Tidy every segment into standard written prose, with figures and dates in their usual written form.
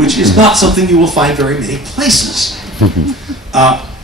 which is not something you will find very many places.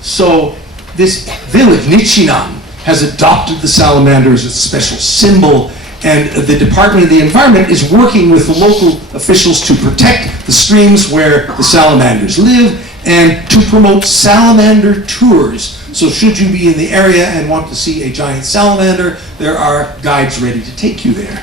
So this village, Nichinan, has adopted the salamander as a special symbol, and the Department of the Environment is working with the local officials to protect the streams where the salamanders live and to promote salamander tours. So should you be in the area and want to see a giant salamander, there are guides ready to take you there.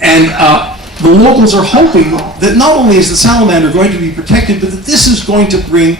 And the locals are hoping that not only is the salamander going to be protected, but that this is going to bring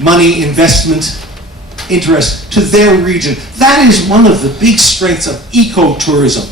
money, investment, interest to their region. That is one of the big strengths of ecotourism.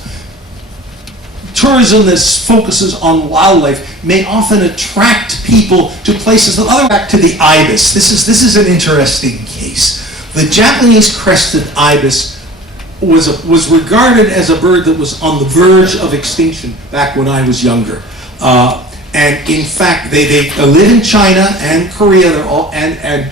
Tourism that focuses on wildlife may often attract people to places that otherwise. Back to the ibis. This is an interesting case. The Japanese crested ibis was regarded as a bird that was on the verge of extinction back when I was younger. And in fact, they live in China and Korea,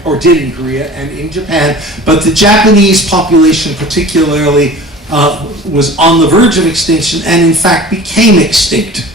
or did in Korea and in Japan, but the Japanese population particularly was on the verge of extinction and in fact became extinct.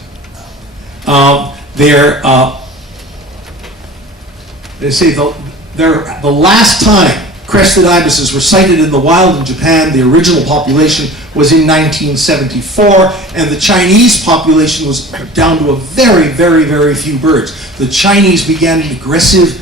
They say the last time crested ibises were sighted in the wild in Japan, the original population was in 1974, and the Chinese population was down to a very, very, very few birds. The Chinese began an aggressive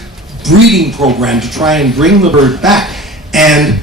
breeding program to try and bring the bird back, and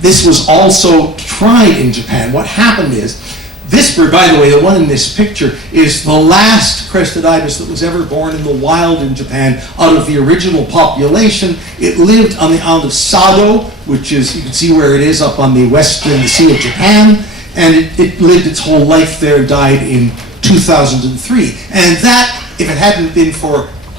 this was also tried in Japan. What happened is, this bird, by the way, the one in this picture, is the last crested ibis that was ever born in the wild in Japan out of the original population. It lived on the island of Sado, which is, you can see where it is up on the western sea of Japan, and it lived its whole life there, died in 2003. And that, if it hadn't been for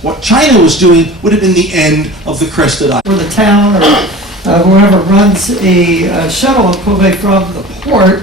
what China was doing, would have been the end of the crested ibis. Where the town or whoever runs a shuttle in Kobe from the port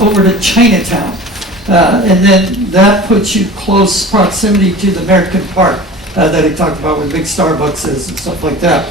over to Chinatown. And then that puts you close proximity to the American Park that he talked about, where the big Starbucks is and stuff like that.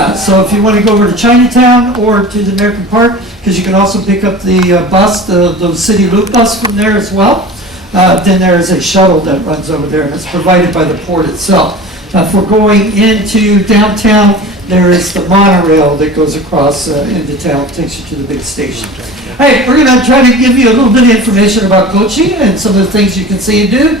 So if you want to go over to Chinatown or to the American Park, because you can also pick up the bus, the city loop bus from there as well, then there is a shuttle that runs over there, and it's provided by the port itself. For going into downtown, there is the monorail that goes across into town, takes you to the big station. Hey, we're going to try to give you a little bit of information about coaching and some of the things you can see and do,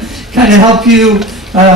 kind of help you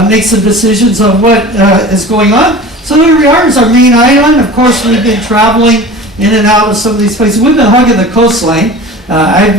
make some decisions on what is going on. So there we are, is our main island. Of course, we've been traveling in and out of some of these places. We've been hugging the coastline. I've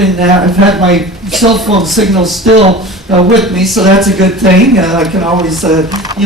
had my cell phone signal still with me, so that's a good thing. I can always,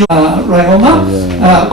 Raioma,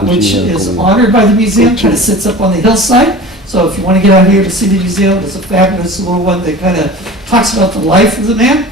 which is honored by the museum, kind of sits up on the hillside. So if you want to get out here to see the museum, it's a fabulous little one that kind of talks about the life of the man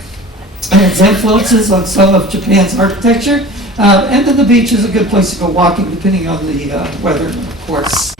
and its influences on some of Japan's architecture. And then the beach is a good place to go walking, depending on the weather, of course.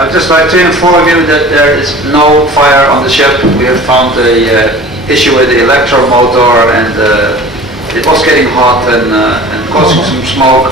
I'd just like to inform you that there is no fire on the ship. We have found an issue with the electromotor, and it was getting hot and causing some smoke.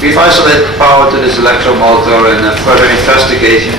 We've isolated power to this electromotor and further investigating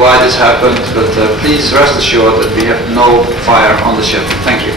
why this happened, but please rest assured that we have no fire on the ship. Thank you.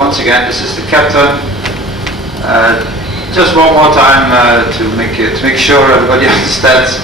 Once again, this is the captain. Just one more time to make sure everybody understands.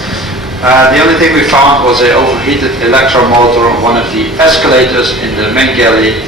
The only thing we found was an overheated electromotor on one of the escalators in the main galley.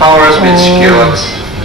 Power has been secured,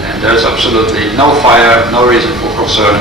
and there's absolutely no fire, no reason for concern.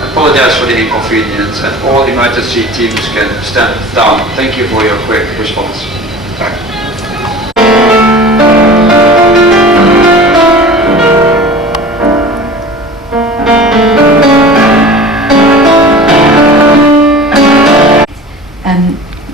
I apologize for the inconvenience, and all emergency teams can stand down. Thank you for your quick response.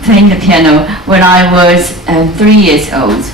Playing the piano when I was 3 years old,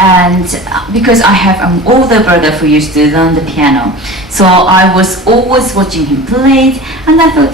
and because I have an older brother who used to learn the piano, so I was always watching him play, and I thought,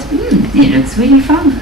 it looks really fun,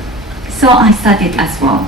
so I started as well.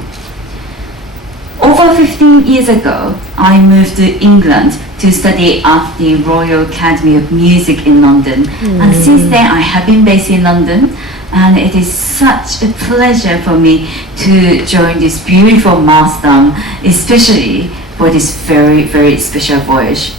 Over 15 years ago, I moved to England to study at the Royal Academy of Music in London, and since then I have been based in London. And it is such a pleasure for me to join this beautiful master, especially for this very, very special voyage.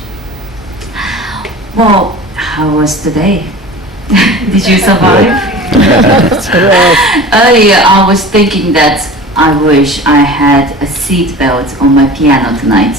Well, how was today? Did you survive? Earlier, I was thinking that I wish I had a seat belt on my piano tonight.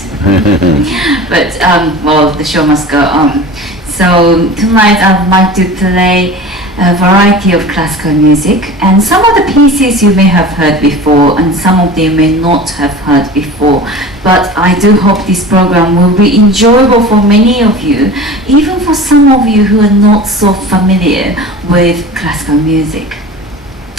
But, well, the show must go on. So tonight I'd like to play a variety of classical music, and some of the pieces you may have heard before and some of them may not have heard before, but I do hope this program will be enjoyable for many of you, even for some of you who are not so familiar with classical music.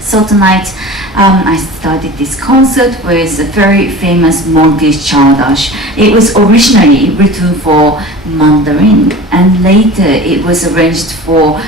So tonight I started this concert with a very famous Monkish Chaldash. It was originally written for mandarin, and later it was arranged for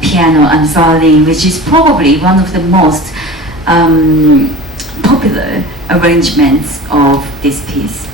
piano and violin, which is probably one of the most popular arrangements of this piece.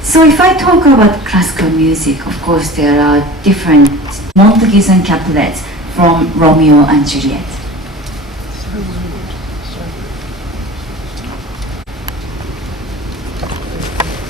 So if I talk about classical music, of course there are different montagues and capulets from Romeo and Juliet.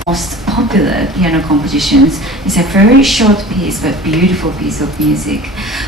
Most popular piano compositions is a very short piece but beautiful piece of music,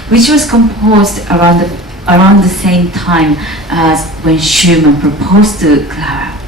which was composed around the same time as when Schumann proposed to Clara.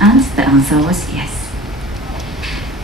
And the answer was yes.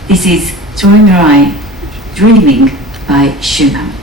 This is Dreaming by Schumann.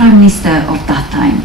Prime Minister of that time.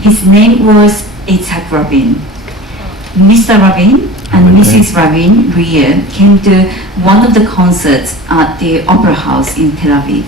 His name was Yitzhak Rabin. Mr. Rabin and Mrs. Rabin Ria came to one of the concerts at the Opera House in Tel Aviv,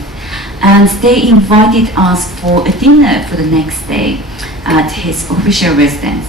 and they invited us for a dinner for the next day at his official residence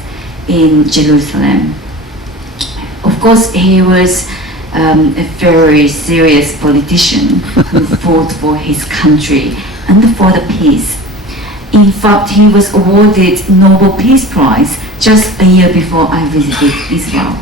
in Jerusalem. Of course, he was a very serious politician who fought for his country and for the peace. In fact, he was awarded Nobel Peace Prize just a year before I visited Israel.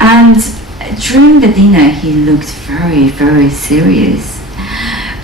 And during the dinner, he looked very, very serious.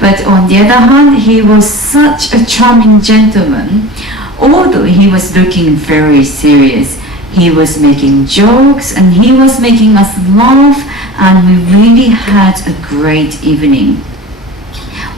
But on the other hand, he was such a charming gentleman. Although he was looking very serious, he was making jokes and he was making us laugh, and we really had a great evening.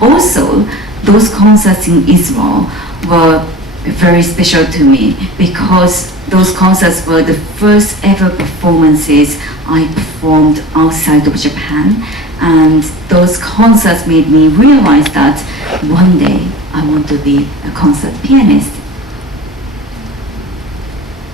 Also, those concerts in Israel were very special to me because those concerts were the first ever performances I performed outside of Japan, and those concerts made me realize that one day I want to be a concert pianist.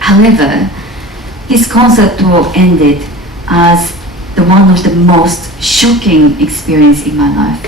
However, this concert tour ended as one of the most shocking experiences in my life,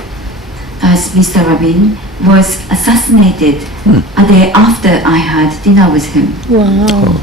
as Mr. Rabin was assassinated a day after I had dinner with him. Wow.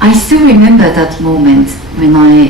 I still remember that moment when I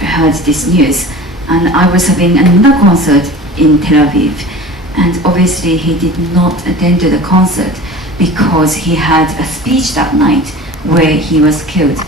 heard this news, and I was having another concert in Tel Aviv, and obviously he did not attend to the concert because he had a speech that night where he was killed.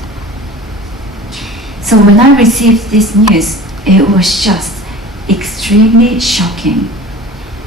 So when I received this news, it was just extremely shocking.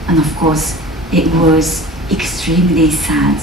And of course, it was extremely sad.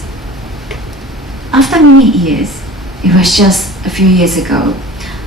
After many years, it was just a few years ago,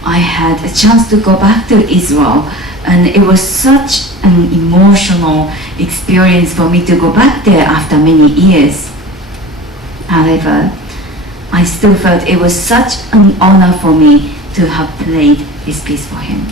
I had a chance to go back to Israel, and it was such an emotional experience for me to go back there after many years. However, I still felt it was such an honor for me to have played this piece for him.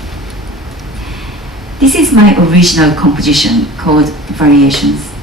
This is my original composition called Variations.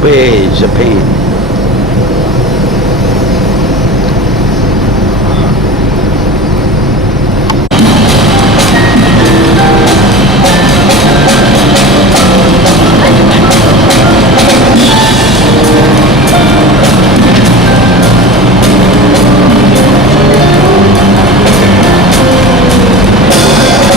Kobe, Japan.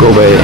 Kobe.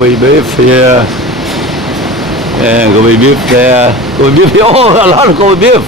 Kobe beef here, and Kobe beef there. Kobe beef here. Oh, a lot of Kobe beef.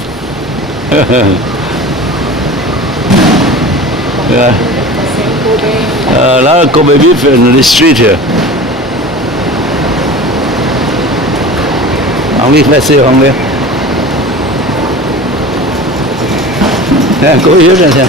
Yeah. A lot of Kobe beef in the street here. Không biết phải siêu không biết. Nè, Kobe beef này xem.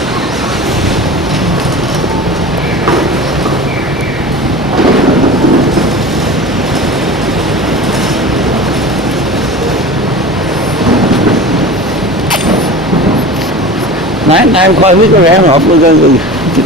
Nãy em coi biết có rẻ không?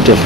Trực.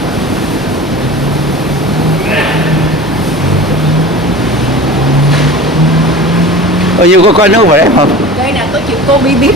Bao nhiêu có coi nó có rẻ không? Đây là có chữ Kobe beef.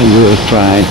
And we'll try.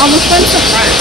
Almost went to front.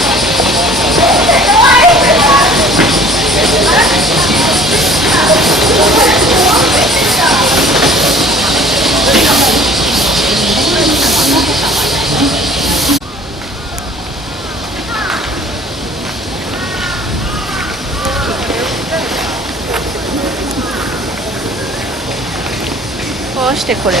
うしてこれる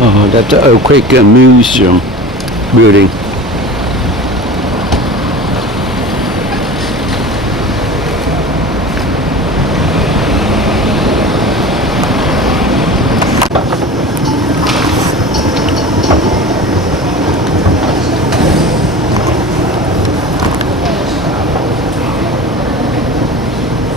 ？Oh, that's the earthquake museum building.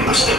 れました。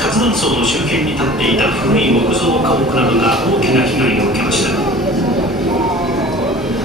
活断層の周辺に立っていた古い木造家屋などが大きな被害を受けました。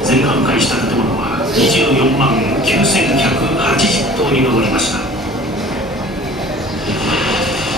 全半壊した建物は24万9180棟に上りました。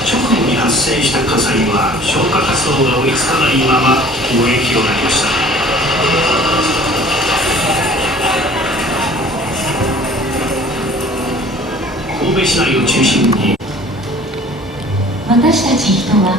直後に発生した火災は消火活動が追いつかないまま燃え広がりました。神戸市内を中心に私たち人は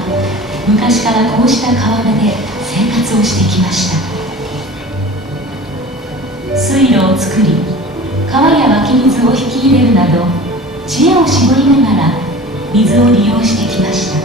昔からこうした川辺で生活をしてきました。水路を作り、川や湧き水を引き入れるなど知恵を絞りながら水を利用してきました。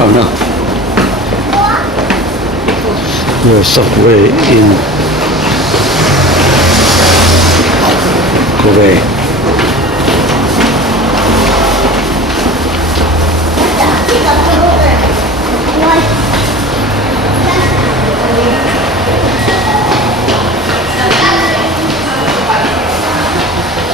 Oh no. You're a subway in Kobe.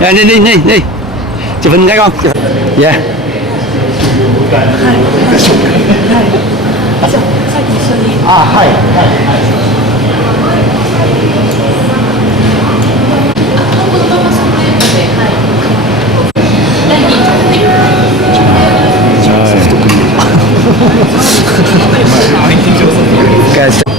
Dạ, đi. Chụp hình cái con. Dạ. À, hai.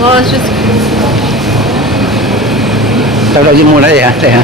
Well, it's just Đâu chứ mua đây hả? Đây hả?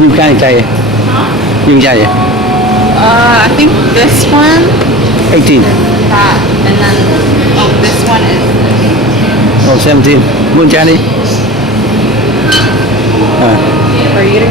Nhiêu chai vậy? Nhiêu chai vậy? I think this one, 18. that, and then this one is Oh, 17. Mua chai đi. for you to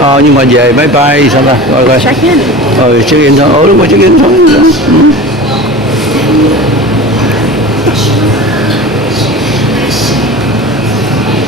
go. Nhưng mà về bye bye sao ta? Rồi coi. Check in. Check in thôi. Đúng rồi, check in thôi.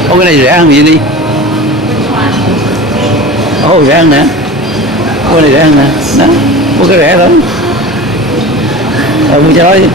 Cái này rẻ hơn gì đi? Rẻ hơn nè. Cái này rẻ hơn nè. Đó, mua cái rẻ thôi. Mua cho nó đi.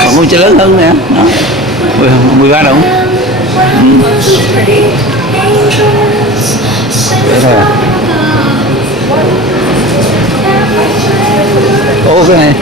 Còn mua cho lớn hơn nè. Đó. 13 đồng. Vậy thôi à? Cái này.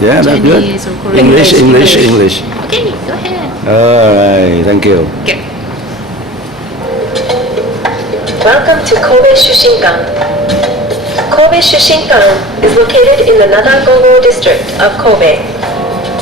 Yeah, that's good. Chinese or Korean? English. Okay, go ahead. All right, thank you. Okay. Welcome to Kobe Shushinkan. Kobe Shushinkan is located in the Nadagogo district of Kobe.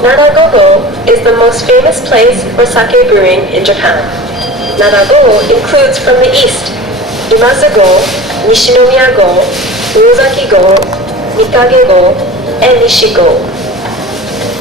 Nadagogo is the most famous place for sake brewing in Japan. Nadagogo includes from the east, Imazu-go, Nishinomiya-go, Ryozaki-go, Mikage-go, and Nishi-go.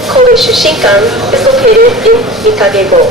Kobe Shushinkan is located in Mikage-go.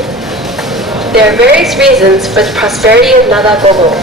There are various reasons for the prosperity of Nadagogo.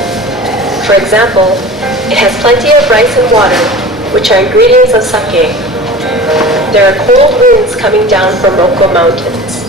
For example, it has plenty of rice and water, which are ingredients of sake. There are cold winds coming down from Rokko Mountains.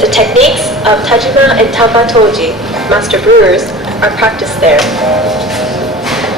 The techniques of Tajima and Tambatoji, master brewers, are practiced there.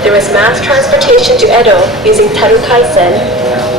There is mass transportation to Edo using Tarukaisen,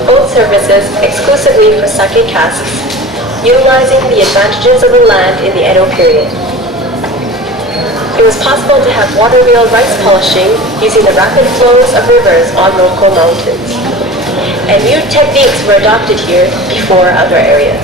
boat services exclusively for sake casks, utilizing the advantages of the land in the Edo period. It was possible to have water-wheel rice polishing using the rapid flows of rivers on Rokko Mountains. And new techniques were adopted here before other areas.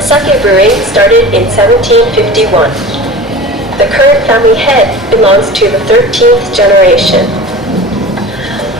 Sake brewing started in 1751. The current family head belongs to the 13th generation.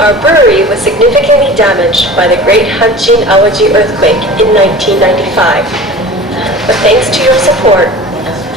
Our brewery was significantly damaged by the Great Hanshin Awaji earthquake in 1995. But thanks to your support,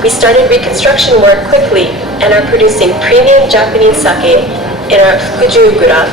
we started reconstruction work quickly and are producing premium Japanese sake in our Fukuju-gura,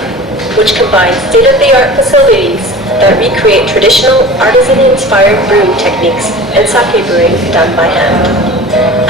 which combines state-of-the-art facilities that recreate traditional artisan-inspired brewing techniques and sake brewing done by hand.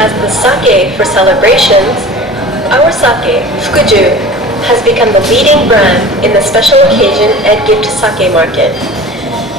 As the sake for celebrations, our sake, Fukuju, has become the leading brand in the special occasion and gift sake market.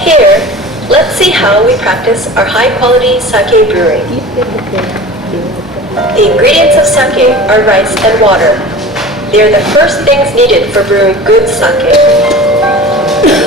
Here, let's see how we practice our high-quality sake brewing. The ingredients of sake are rice and water. They are the first things needed for brewing good sake.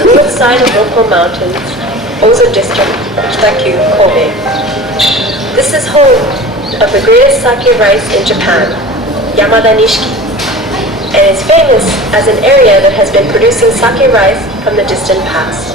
North side of Rokko Mountains, Ozo District, Kitaku, Kobe. This is home of the greatest sake rice in Japan, Yamada Nishiki, and is famous as an area that has been producing sake rice from the distant past.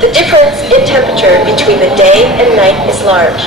The difference in temperature between the day and night is large.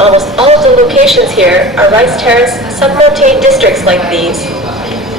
Almost all of the locations here are rice terrace submontane districts like these,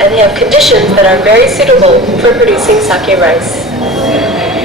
and they have conditions that are very suitable for producing sake rice.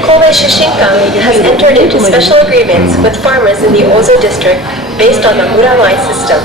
Kobe Shushinkan has entered into special agreements with farmers in the Ozo district based on the Muramai system,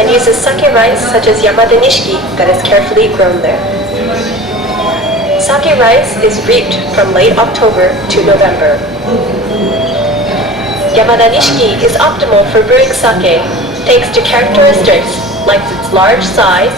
and uses sake rice such as Yamada Nishiki that is carefully grown there. Sake rice is reaped from late October to November. Yamada Nishiki is optimal for brewing sake thanks to characteristics like its large size,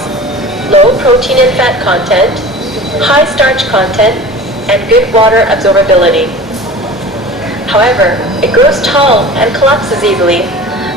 low protein and fat content, high starch content, and good water absorbability. However, it grows tall and collapses easily,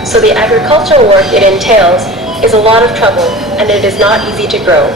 so the agricultural work it entails is a lot of trouble and it is not easy to grow.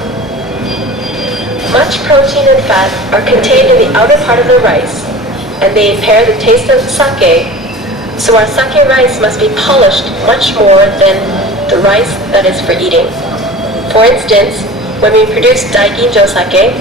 Much protein and fat are contained in the outer part of the rice, and they impair the taste of the sake. So our sake rice must be polished much more than the rice that is for eating. For instance, when we produce Daiginjo sake,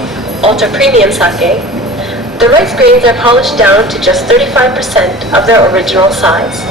ultra premium sake, the rice grains are polished down to just 35% of their original size.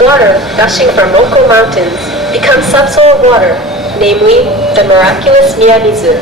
Water gushing from Rokko Mountains becomes subsoil water, namely the miraculous Miyamizu.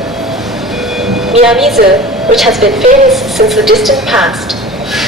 Miyamizu, which has been famous since the distant past,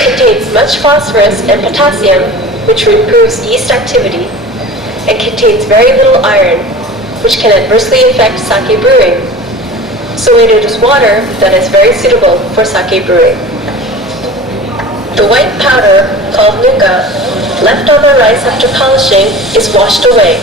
contains much phosphorus and potassium, which improves yeast activity, and contains very little iron, which can adversely affect sake brewing. So it is water that is very suitable for sake brewing. The white powder, called nuka, left on the rice after polishing is washed away,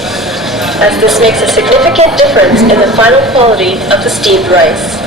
as this makes a significant difference in the final quality of the steamed rice.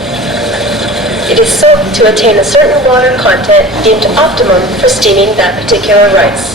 It is soaked to attain a certain water content deemed optimum for steaming that particular rice.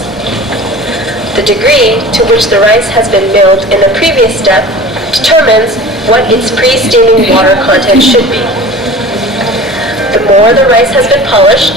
The degree to which the rice has been milled in the previous step determines what its pre-steaming water content should be. The more the rice has been polished,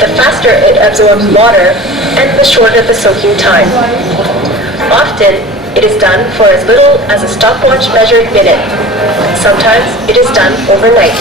the faster it absorbs water and the shorter the soaking time. Often, it is done for as little as a stopwatch measured minute. Sometimes it is done overnight.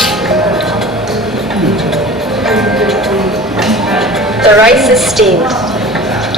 The rice is steamed.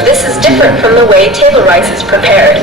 This is different from the way table rice is prepared.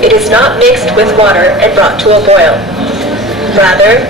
It is not mixed with water and brought to a boil. Rather,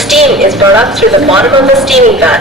steam is brought up through the bottom of the steaming vat,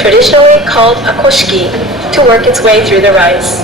traditionally called a koshiki, to work its way through the rice.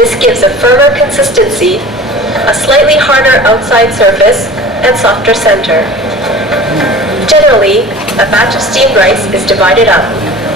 This gives a firmer consistency, a slightly harder outside surface, and softer center. Generally, a batch of steamed rice is divided up,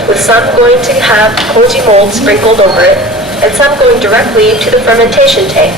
with some going to have koji mold sprinkled over it, and some going directly to the fermentation tank.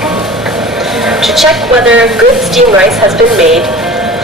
To check whether good steamed rice has been made,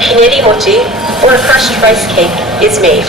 hineri mochi, or a crushed rice cake, is made.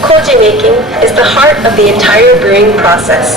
Koji making is the heart of the entire brewing process.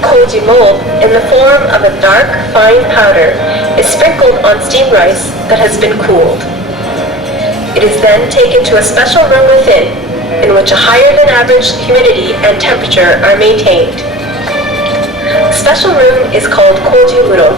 Koji mold, in the form of a dark, fine powder, is sprinkled on steamed rice that has been cooled. It is then taken to a special room within, in which a higher than average humidity and temperature are maintained. The special room is called koji uro,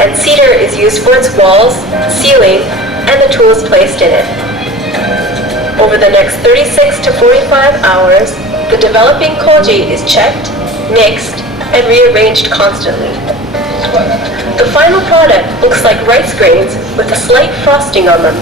and cedar is used for its walls, ceiling, and the tools placed in it. Over the next 36 to 45 hours, the developing koji is checked, mixed, and rearranged constantly. The final product looks like rice grains with a slight frosting on them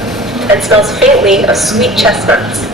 and smells faintly of sweet chestnuts.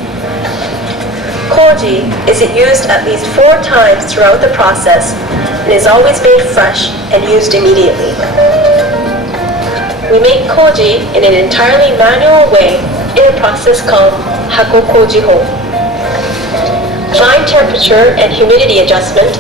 Koji is used at least 4 times throughout the process and is always made fresh and used immediately. We make koji in an entirely manual way in a process called hako koji ho. Fine temperature and humidity adjustment,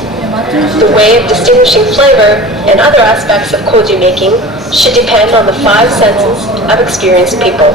the way of distinguishing flavor, and other aspects of koji making should depend on the 5 senses of experienced people.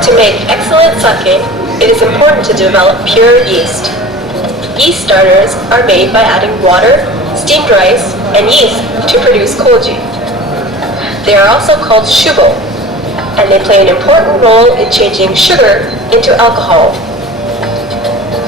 To make excellent sake, it is important to develop pure yeast. Yeast starters are made by adding water, steamed rice, and yeast to produce koji. They are also called shubo, and they play an important role in changing sugar into alcohol.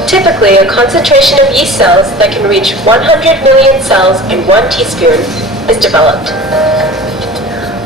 Typically, a concentration of yeast cells that can reach 100 million cells in 1 teaspoon is developed.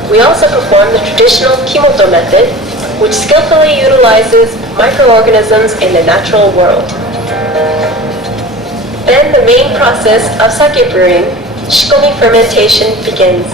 We also perform the traditional kimoto method, which skillfully utilizes microorganisms in the natural world. Then the main process of sake brewing, shikomi fermentation, begins.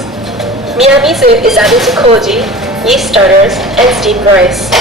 Miyamizu is added to koji, yeast starters, and steamed rice.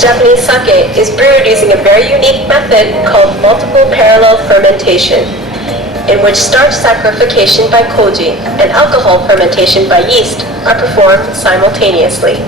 Japanese sake is brewed using a very unique method called multiple parallel fermentation, in which starch saccharification by koji and alcohol fermentation by yeast are performed simultaneously.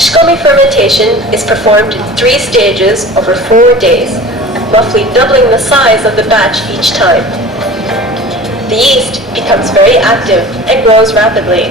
Shikomi fermentation is performed in 3 stages over 4 days, roughly doubling the size of the batch each time. The yeast becomes very active and grows rapidly.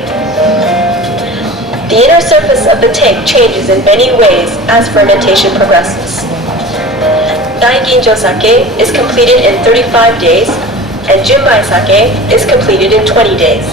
The inner surface of the tank changes in many ways as fermentation progresses. Daiginjo sake is completed in 35 days, and Junbai sake is completed in 20 days.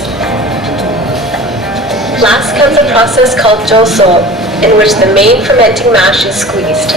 Last comes a process called joso, in which the main fermenting mash is squeezed.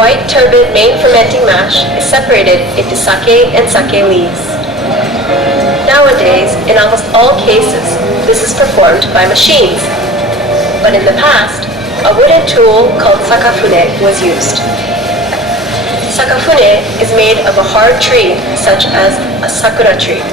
White turbid main fermenting mash is separated into sake and sake leaves. Nowadays, in almost all cases, this is performed by machines. But in the past, a wooden tool called sakafune was used. Sakafune is made of a hard tree, such as a sakura tree.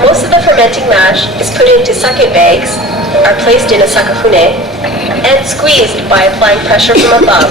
Most of the fermenting mash is put into sake bags, are placed in a sakafune, and squeezed by applying pressure from above,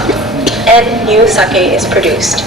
and new sake is produced.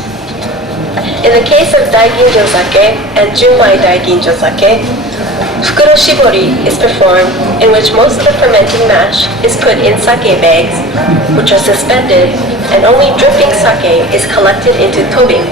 In the case of Daiginjo sake and Junmai Daiginjo sake, fukuro shibori is performed, in which most of the fermenting mash is put in sake bags, which are suspended, and only dripping sake is collected into tobing,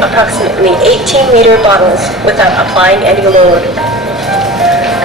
approximately 18-liter bottles, without applying any load.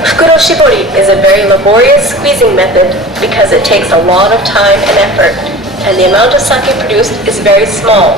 Fukuro shibori is a very laborious squeezing method because it takes a lot of time and effort, and the amount of sake produced is very small.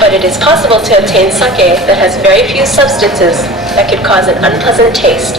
But it is possible to obtain sake that has very few substances that could cause an unpleasant taste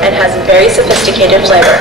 and has very sophisticated flavor.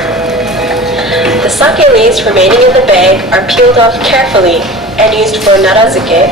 The sake leaves remaining in the bag are peeled off carefully and used for narazuke,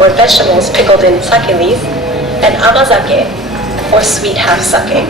or vegetables pickled in sake leaves, and amazake, or sweet half sake.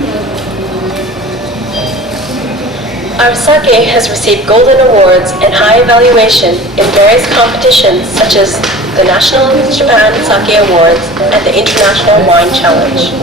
Our sake has received golden awards and high evaluation in various competitions such as the National Japan Sake Awards and the International Wine Challenge.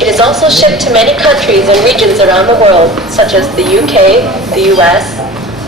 It is also shipped to many countries and regions around the world, such as the UK, the US,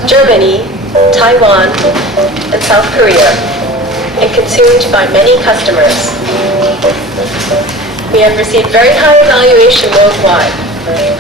Germany, Taiwan, and South Korea, and consumed by many customers. We have received very high evaluation worldwide.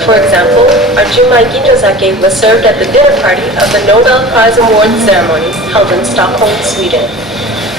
For example, our Junmai Ginjo Sake was served at the dinner party of the Nobel Prize Awards ceremony held in Stockholm, Sweden.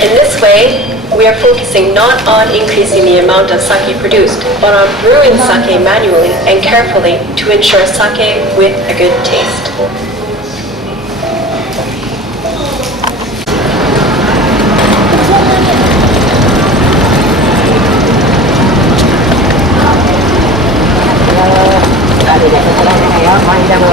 In this way, we are focusing not on increasing the amount of sake produced, but on brewing sake manually and carefully to ensure sake with a good taste.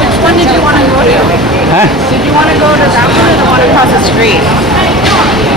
Which one did you want to go to? Hả? Did you want to go to that one or the one across the street?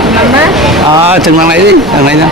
Remember? Từng lần này đi, lần này nè.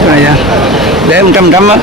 Cái này nè. Để 100% á.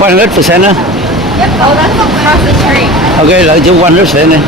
Where? 100% á. Yep. Oh, that's across the street. Ok, lại chỗ 100% này.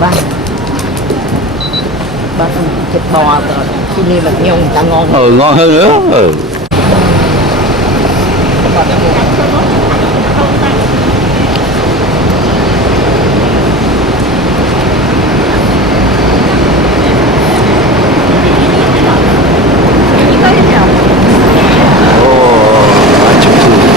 Vâng. Bác thịt bò khi ni là nhung ta ngon. Ngon hơn nữa.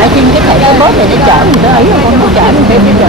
Ở trên cái thẻ bớt này nó chở mình tới ấy, không có chở mình tới cái chỗ.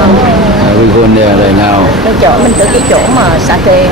We go in there right now. Nó chở mình tới cái chỗ mà sake.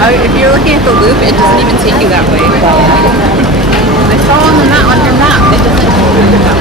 If you're looking at the loop, it doesn't even take you that way. I saw on the map, on your map, it doesn't take you that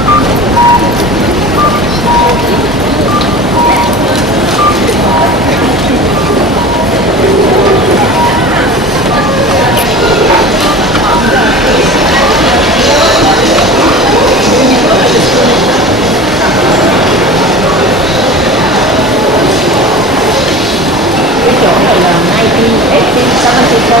Cái chỗ này là 1874.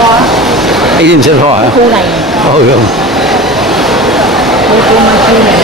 1874 hả? Khu này. Ôi không. Khu Machi này.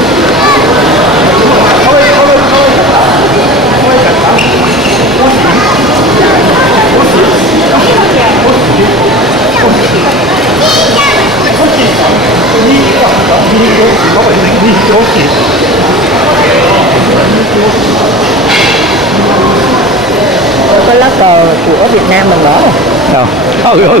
Có lá cờ của Việt Nam mình bỏ rồi. Đâu? Ôi ôi.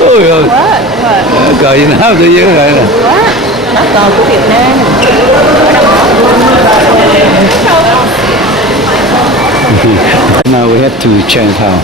Ôi ôi. Cờ gì nào tự nhiên rồi nè. Lá cờ của Việt Nam. Now we head to Chinatown.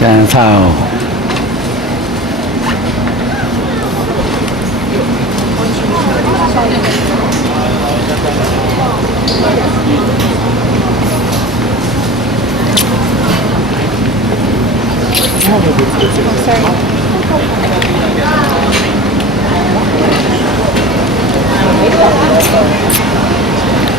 Chinatown.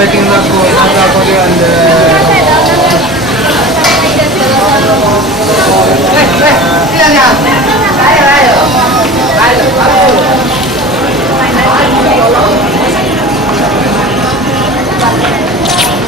making that good. That's what you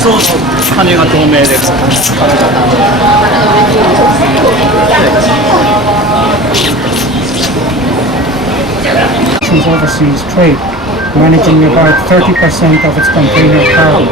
そうそう、羽が透明です。Overseas trade, managing about 30% of its container cargo.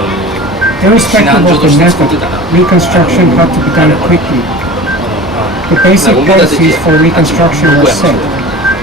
Irrespective of the method, reconstruction had to be done quickly. The basic policies for reconstruction were set.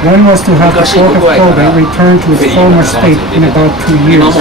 One was to have the port of Kobe return to its former state in about 2 years.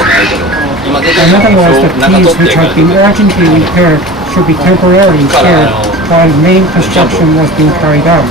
Another was that quays which had been urgently repaired should be temporarily shared while main construction was being carried out.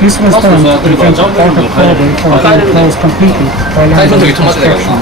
This was done to prevent the port of Kobe from being closed completely while under reconstruction.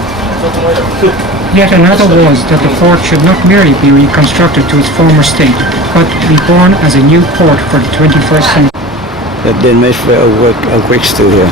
Yet another was that the port should not merely be reconstructed to its former state, but reborn as a new port for the 21st century. That then made for a quick stew here.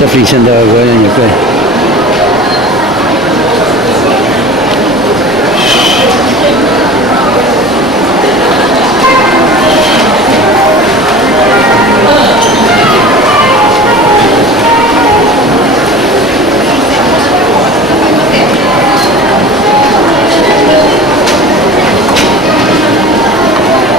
Shopping center ở quê Nhật đây.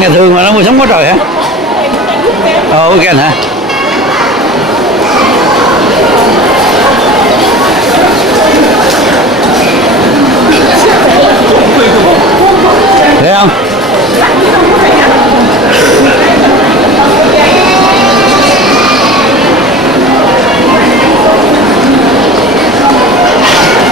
Nhà thường mà nó mua sống quá trời hả? Ok anh hả? Thấy không?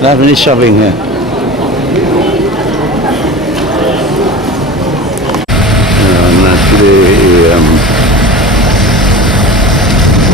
Not any shopping here. Today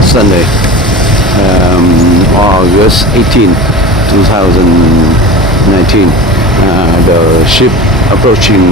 Sunday, August 18, 2019. The ship approaching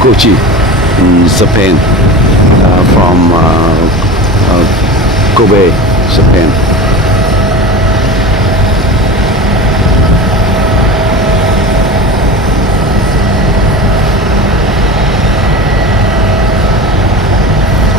Kochi in Japan from Kobe, Japan.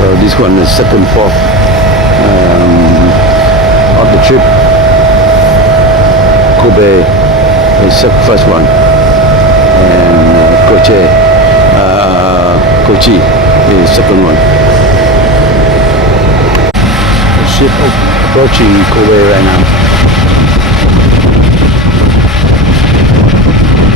So this one is second port of the trip. Kobe is the first one, and Kochi is second one. The ship approaching Kobe right now.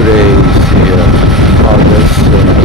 Today is August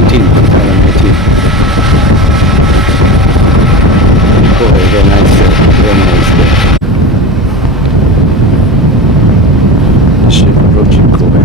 18, 2018. Kobe, very nice day. The ship approaching Kobe.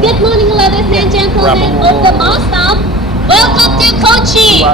Good morning, ladies and gentlemen of the bus stop. Welcome to Kochi.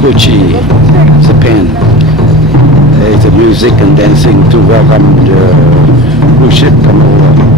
Kochi, Japan. There's a music and dancing to welcome the cruise ship come over.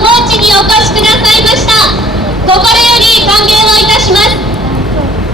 高知にお越しくださいました。心より歓迎をいたします。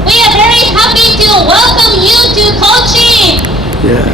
We are very happy to welcome you to Kochi. Yeah.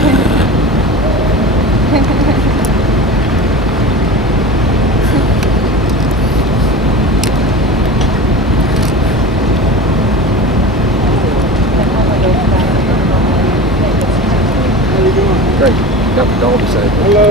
Great. Got the dog beside me. Hello.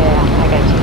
Yeah, I got you.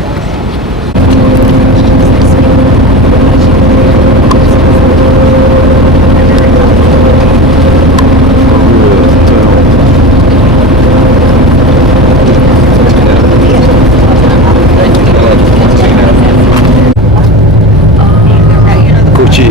Kochi,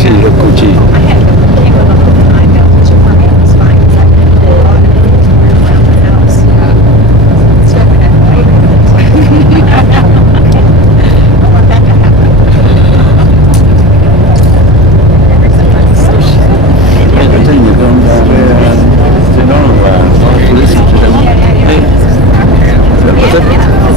city of Kochi.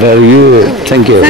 Very good. Thank you.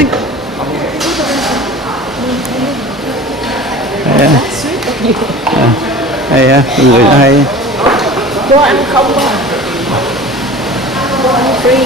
Hay á, người nó hay. Cho ăn không à? Cho ăn free.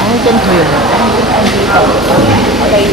Ăn trên thuyền, ăn đi tàu. Ở đây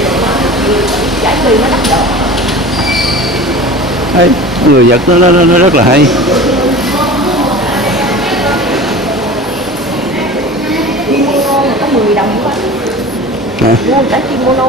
giải free nó đắt đỏ. Hay, người Nhật nó rất là hay. Kimono có 10 đồng quá. Hả? Mua cả kimono.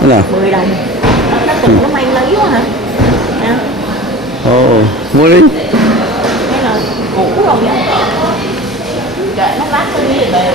Thế nào? 10 đồng. Nó từng nó may lấy quá hả? Nè. Ồ, mua đi. Hay là cũ rồi vậy? Kệ nó lát cái gì về.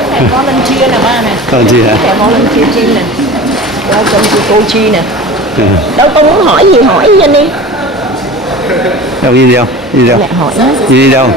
Cái này có lên chia nè ba nè. Còn gì hả? Cái này có lên chia chim nè. Welcome to Kochi nè. Đâu con muốn hỏi gì hỏi anh đi. Đâu đi đâu? Đi đâu? Hỏi đi đâu?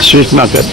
Street market.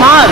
Mom.